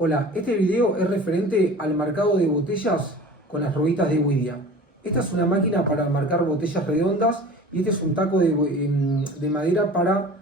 Hola, este video es referente al marcado de botellas con las rueditas de Widia. Esta es una máquina para marcar botellas redondas y este es un taco de madera para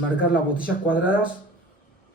marcar las botellas cuadradas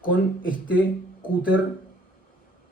con este cúter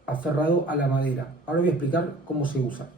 aferrado a la madera. Ahora voy a explicar cómo se usa.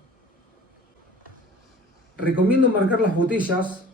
Recomiendo marcar las botellas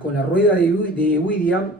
con la rueda de Widia.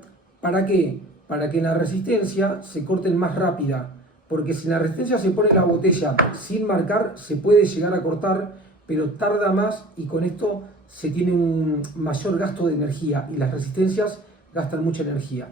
¿Para qué? Para que en la resistencia se corten más rápida, porque si en la resistencia se pone la botella sin marcar se puede llegar a cortar, pero tarda más y con esto se tiene un mayor gasto de energía y las resistencias gastan mucha energía.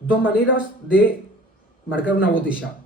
Dos maneras de marcar una botella: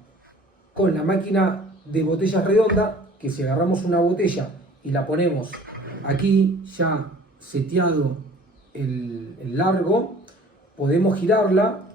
con la máquina de botellas redonda, que si agarramos una botella y la ponemos aquí ya seteado el largo, podemos girarla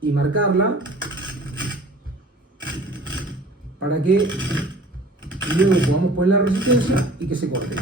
y marcarla para que luego podamos poner la resistencia y que se corte.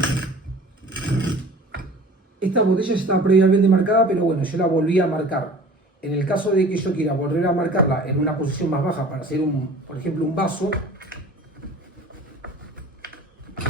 Esta botella ya estaba previamente marcada, pero bueno, yo la volví a marcar. En el caso de que yo quiera volver a marcarla en una posición más baja para hacer por ejemplo, un vaso,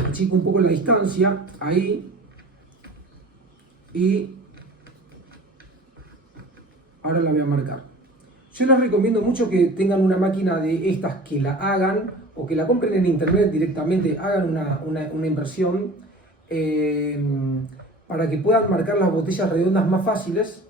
achico un poco la distancia ahí y ahora la voy a marcar. Yo les recomiendo mucho que tengan una máquina de estas, que la hagan o que la compren en internet directamente, hagan una inversión para que puedan marcar las botellas redondas más fáciles.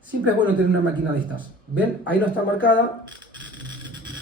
Siempre es bueno tener una máquina de estas. ¿Ven? Ahí no está marcada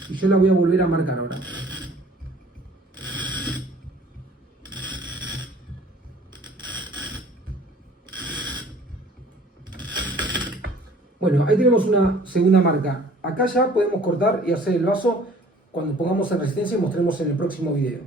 y yo la voy a volver a marcar ahora. Bueno, ahí tenemos una segunda marca. Acá ya podemos cortar y hacer el vaso cuando pongamos en resistencia y mostremos en el próximo video.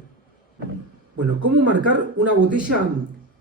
Bueno, ¿cómo marcar una botella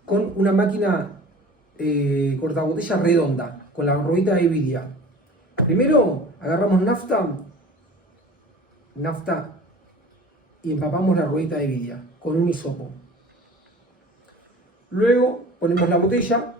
con una máquina cortabotella redonda, con la ruedita de Widia? Primero agarramos nafta y empapamos la ruedita de Widia con un hisopo. Luego ponemos la botella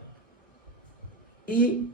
y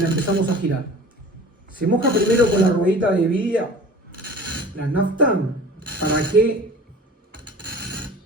la empezamos a girar. Se moja primero con la ruedita de Widia la nafta para que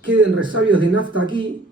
queden resabios de nafta aquí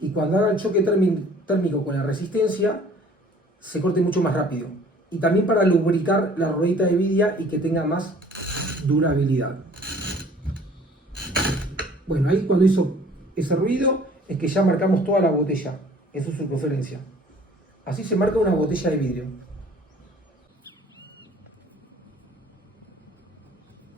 y cuando haga el choque térmico con la resistencia se corte mucho más rápido. Y también para lubricar la ruedita de Widia y que tenga más durabilidad. Bueno, ahí cuando hizo ese ruido es que ya marcamos toda la botella en su circunferencia. Así se marca una botella de vidrio.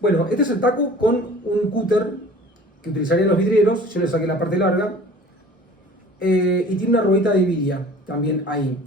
Bueno, este es el taco con un cúter que utilizarían los vidrieros. Yo le saqué la parte larga y tiene una ruedita de Widia también ahí.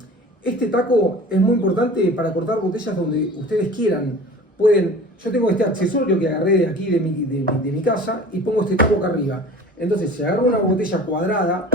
Este taco es muy importante para cortar botellas donde ustedes quieran. Yo tengo este accesorio que agarré de aquí de mi casa y pongo este taco acá arriba. Entonces, si agarro una botella cuadrada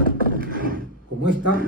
como esta,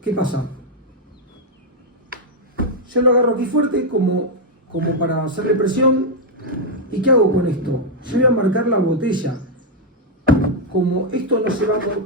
¿qué pasa? Yo lo agarro aquí fuerte como para hacerle presión. ¿Y qué hago con esto? Yo voy a marcar la botella. Como esto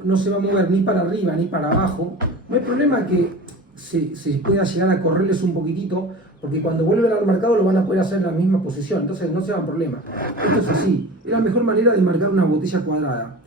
no se va a mover ni para arriba ni para abajo, no hay problema que se pueda llegar a correrles un poquitito, porque cuando vuelven al marcado lo van a poder hacer en la misma posición, entonces no se va a problema. Esto es así, es la mejor manera de marcar una botella cuadrada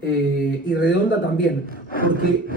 y redonda también, porque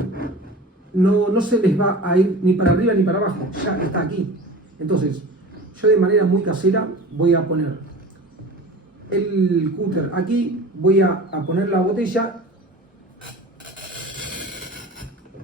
no se les va a ir ni para arriba ni para abajo, ya está aquí. Entonces, yo de manera muy casera voy a poner el cúter aquí, voy a poner la botella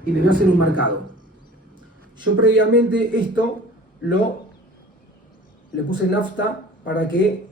y le voy a hacer un marcado. Yo previamente esto le puse nafta para que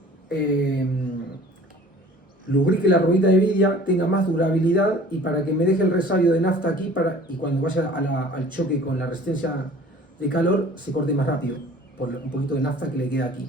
lubrique la ruedita de vidia, tenga más durabilidad y para que me deje el resario de nafta aquí y cuando vaya al choque con la resistencia de calor se corte más rápido por un poquito de nafta que le queda aquí.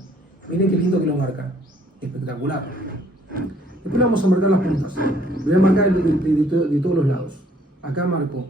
Miren qué lindo que lo marca, espectacular. Después le vamos a marcar las puntas. Lo voy a marcar de todos los lados. Acá marco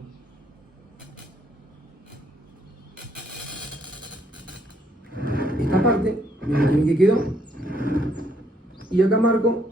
esta parte, miren qué bien que quedó. Y acá marco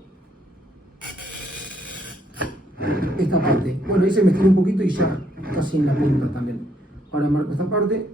esta parte. Bueno, ahí se me estiró un poquito y ya casi en la punta también. Ahora marco esta parte.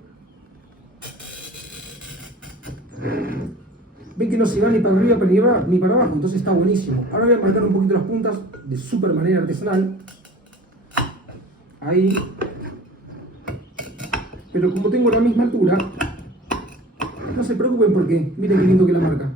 Ven que no se va ni para arriba ni para abajo, entonces está buenísimo. Ahora voy a marcar un poquito las puntas de súper manera artesanal. Ahí. Pero como tengo la misma altura, no se preocupen porque miren qué lindo que la marca.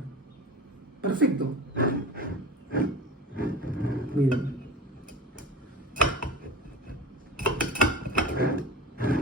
Perfecto. Miren.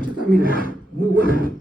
Ya está, miren. Muy bueno.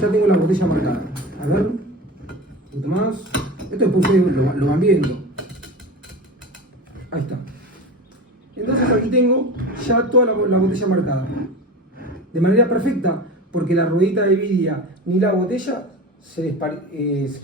Ya tengo la botella marcada. A ver, un poquito más. Esto después ustedes lo van viendo. Ahí está. Entonces aquí tengo ya toda la botella marcada. De manera perfecta, porque la ruedita de vidia ni la botella se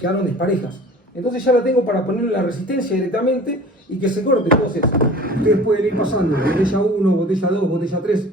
quedaron desparejas. Entonces ya la tengo para ponerle la resistencia directamente y que se corte. Entonces, ustedes pueden ir pasando botella 1, botella 2, botella 3.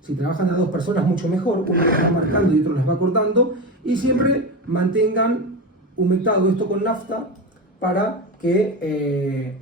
Si trabajan a 2 personas, mucho mejor. Uno las va marcando y otro las va cortando. Y siempre mantengan humectado esto con nafta para que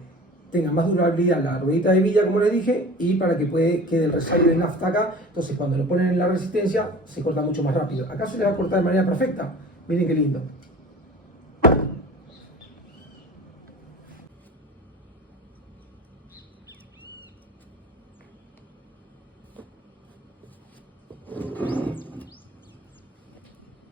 tenga más durabilidad la ruedita de vidia, como les dije, y para que quede el resario de nafta acá. Entonces, cuando lo ponen en la resistencia, se corta mucho más rápido. Acá se le va a cortar de manera perfecta. Miren qué lindo.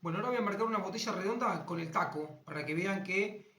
Bueno, ahora voy a marcar una botella redonda con el taco para que vean que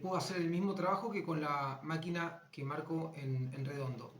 puedo hacer el mismo trabajo que con la máquina que marco en redondo.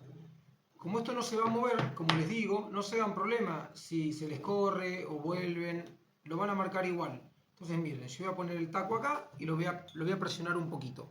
Como esto no se va a mover, como les digo, no se hagan problema si se les corre o vuelven, lo van a marcar igual. Entonces miren, yo voy a poner el taco acá y lo voy a presionar un poquito.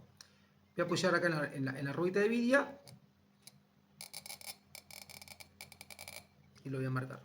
Voy a apoyar acá en la ruedita de vidia y lo voy a marcar.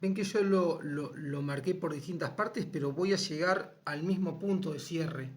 Ven que yo lo marqué por distintas partes, pero voy a llegar al mismo punto de cierre.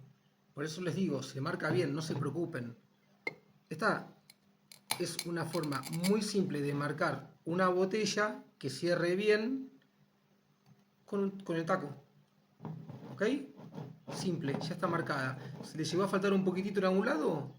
Por eso les digo, se marca bien, no se preocupen. Está es una forma muy simple de marcar una botella que cierre bien con el taco. ¿Ok? Simple, ya está marcada. Si les llegó a faltar un poquitito en algún lado,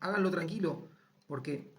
háganlo tranquilo, porque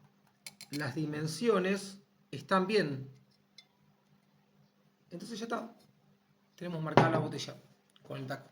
las dimensiones están bien. Entonces ya está. Tenemos marcada la botella con el taco.